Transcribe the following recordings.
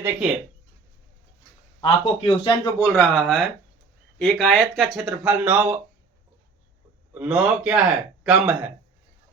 चलिए देखिए, आपको क्वेश्चन जो बोल रहा है, एक आयत का क्षेत्रफल 9 क्या है, कम है,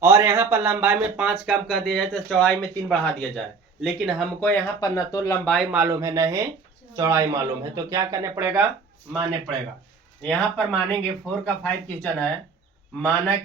और यहाँ पर लंबाई में 5 कम कर दिया जाए तो चौड़ाई में 3 बढ़ा दिया जाए। लेकिन हमको यहाँ पर न तो लंबाई मालूम है, न ही चौड़ाई मालूम है, तो क्या करने पड़ेगा, मानने पड़ेगा। यहाँ पर मानेंगे 4 का 5 क्वेश्चन है, माना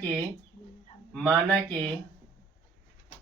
कि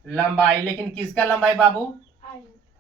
लंबाई, लेकिन किसका लंबाई बाबू,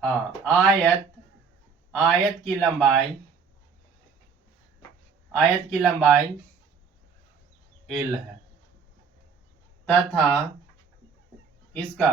हाँ आयत की लंबाई L है तथा इसका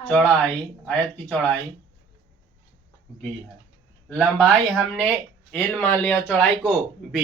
चौड़ाई, आयत की चौड़ाई B है। लंबाई हमने L मान लिया, चौड़ाई को B।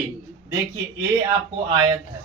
देखिए A आपको आयत है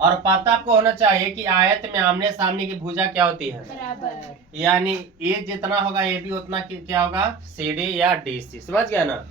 और पता आपको होना चाहिए कि आयत में आमने सामने की भुजा क्या होती है, बराबर। यानी A जितना होगा A भी उतना क्या होगा, CD या DC। समझ गया ना,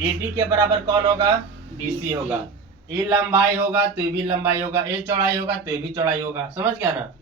AD के बराबर कौन होगा, DC होगा। ए लंबाई होगा तो ये भी लंबाई होगा, ए चौड़ाई होगा तो ये भी चौड़ाई होगा। समझ गया ना,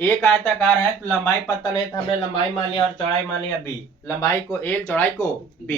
एक आयताकार है तो लंबाई पता नहीं था, हमने लंबाई मान लिया और चौड़ाई मान लिया B, लंबाई को L, चौड़ाई को B।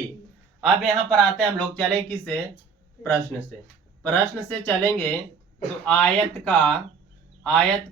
अब यहाँ पर आते हैं हम लोग, चलेंगे किससे, प्रश्न से चलेंगे। तो आयत का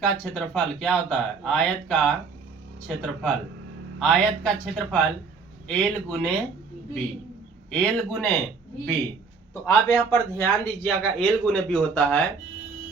क्षेत्रफल क्या होता है, आयत का क्षेत्रफल L गुने B। तो आप यहाँ पर ध्यान दीजिएगा, L गुने B होता है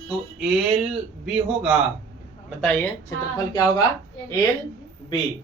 तो LB होगा। बताइए क्षेत्रफल क्या होगा, LB।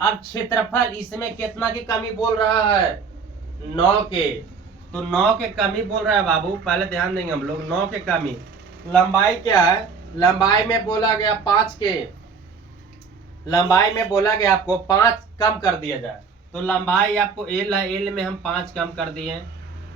अब क्षेत्रफल इसमें कितना की कमी बोल रहा है, 9 के, तो 9 के कमी बोल रहा है बाबू। पहले ध्यान देंगे हम लोग, 9 के कमी। लंबाई क्या है, लंबाई में बोला गया 5 के, लंबाई में बोला गया आपको 5 कम कर दिया जाए, तो लंबाई आपको L है, L में हम 5 कम कर दिए।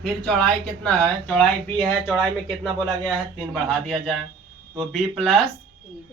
फिर चौड़ाई कितना है, चौड़ाई B है, चौड़ाई में कितना बोला गया है, 3 बढ़ा दिया जाए तो B +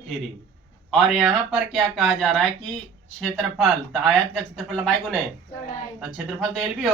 3। और यहाँ पर क्या कहा जा रहा है कि क्षेत्रफल, तो आयत का क्षेत्रफल लंबाई गुने, तो क्षेत्रफल तो LB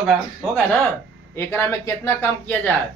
होगा ना। एकरा में कितना कम किया जाए,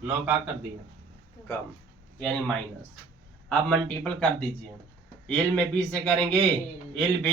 9 का कर दिया कम, यानी माइनस। अब मल्टीपल कर दीजिए, L में B से करेंगे LB,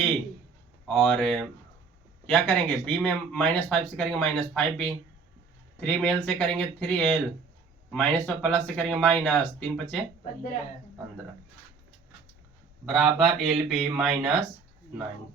और क्या करेंगे, B में -5 से करेंगे -5B, 3 में L से करेंगे 3L, माइनस में प्लस से करेंगे माइनस, 3 × 5 = 15 बराबर LB - 9।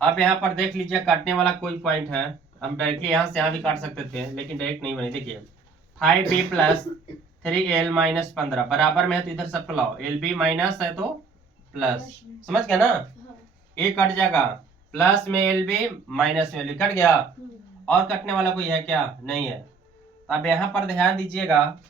अब यहाँ पर देख लीजिए, काटने वाला कोई पॉइंट है, हम डायरेक्टली यहाँ से यहाँ भी काट सकते थे, लेकिन डायरेक्ट नहीं बने। देखिए 5B + 3L - 15 बराबर में है तो इधर सब लाओ, LB माइनस है तो प्लस। समझ गया ना, ए कट जाएगा, प्लस में LB माइनस में LB कट गया। और कटने वाला कोई है क्या, नहीं है। अब यहाँ पर ध्यान दीजिएगा,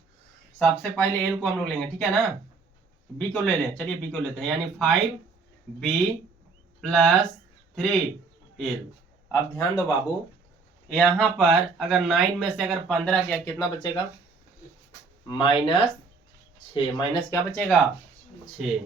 सबसे पहले L को हम लोग लेंगे, ठीक है ना, B को ले लें, चलिए B को लेते हैं, यानी 5B + 3L। अब ध्यान दो बाबू, यहाँ पर अगर 9 में से अगर 15 गया कितना बचेगा, -6, माइनस क्या बचेगा, 6।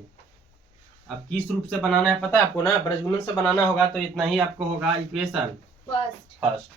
अब किस रूप से बनाना है पता है आपको ना, ब्रजगुणन से बनाना होगा, तो इतना ही आपको होगा इक्वेशन फर्स्ट।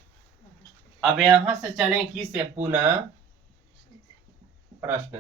अब यहां से चलें किस से, पुनः प्रश्न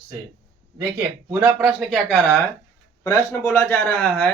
से। देखिए पुनः प्रश्न क्या कह रहा है, प्रश्न बोला जा रहा है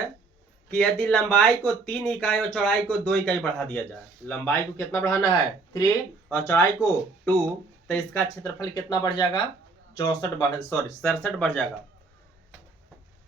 कि यदि लंबाई को 3 इकाई और चौड़ाई को 2 इकाई बढ़ा दिया जाए, लंबाई को कितना बढ़ाना है 3 और चौड़ाई को 2, तो इसका क्षेत्रफल कितना बढ़ जाएगा, 67 बढ़ जाएगा।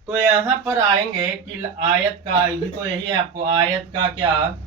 तो यहाँ पर आएंगे कि आयत का भी तो यही है, आपको आयत का क्या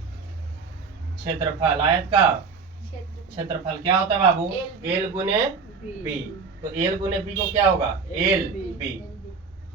क्षेत्रफल, आयत का क्षेत्रफल क्या होता है बाबू, L गुने B। तो L गुने B को क्या होगा, LB।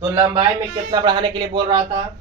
तो लंबाई में कितना बढ़ाने के लिए बोल रहा था,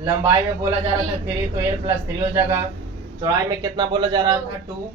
लंबाई में बोला जा रहा था 3, तो L + 3 हो जाएगा। चौड़ाई में कितना बोला जा रहा था 2,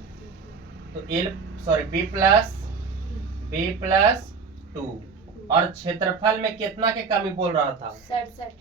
तो B + 2। और क्षेत्रफल में कितना के कमी बोल रहा था,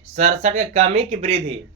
67 के कमी की वृद्धि,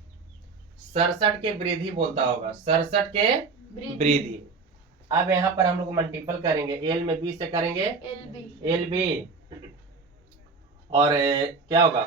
67 के वृद्धि बोलता होगा, 67 के वृद्धि। अब यहाँ पर हम लोग मल्टीपल करेंगे, L में B से करेंगे LB, और क्या होगा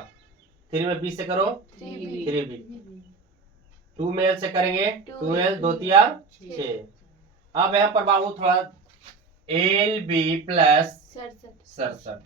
3 में B से करो 3B, 2 में L से करेंगे 2L, 2 × 6। अब यहाँ पर बाबू थोड़ा LB + 67,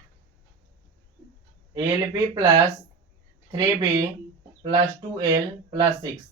LB plus 3B plus 2L plus 6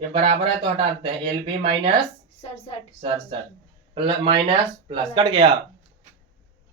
ये बराबर है तो हटा देते हैं। LB minus 67 minus plus cut गया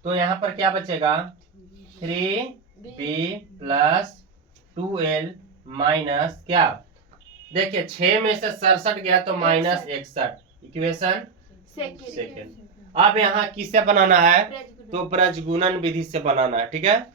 तो यहाँ पर क्या बचेगा 3B प्लस 2L माइनस क्या, देखिए 6 में से 67 गया तो माइनस 61 इक्वेशन सेकेंड। अब यहाँ किससे बनाना है तो प्रजगुणन विधि से बनाना है, ठीक है।